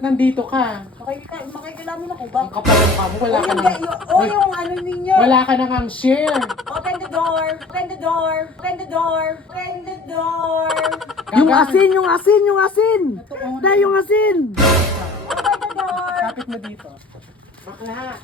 Nandito ka. Makikilamin ako Ang ba? kapal ng mukha mo, wala ka na. Yung ano ninyo. Wala ka na ngang share. Open the door. Open the door. Open the door. Open the door. Yung asin, yung asin, yung asin! Dahil yung asin! Open the door. Kapit mo dito. Bakla.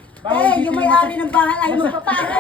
Yung may-ari ng bahay ay magpapaano.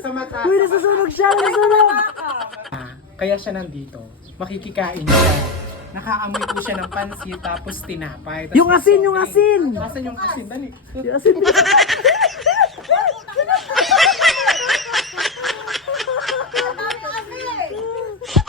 Sa mata. Uy, nasusunog siya, nasusunog! Kaya siya nandito. Makikikain siya. Nakaamoy po siya ng pansit tapos tinapay. Tapos Yung asin, yung asin! Nasaan yung asin? Dali. Yung asin!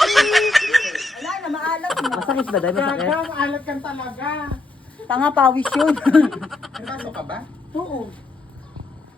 Wala na, maalat na. Masakit ba dahil masakit? Gaga, maalat kan talaga. Tanga pawis yun. Nagpasok ka ba? Oo.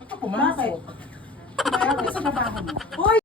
Ba't ka pumasok? Bakit ka sa trabaho mo? Hoy!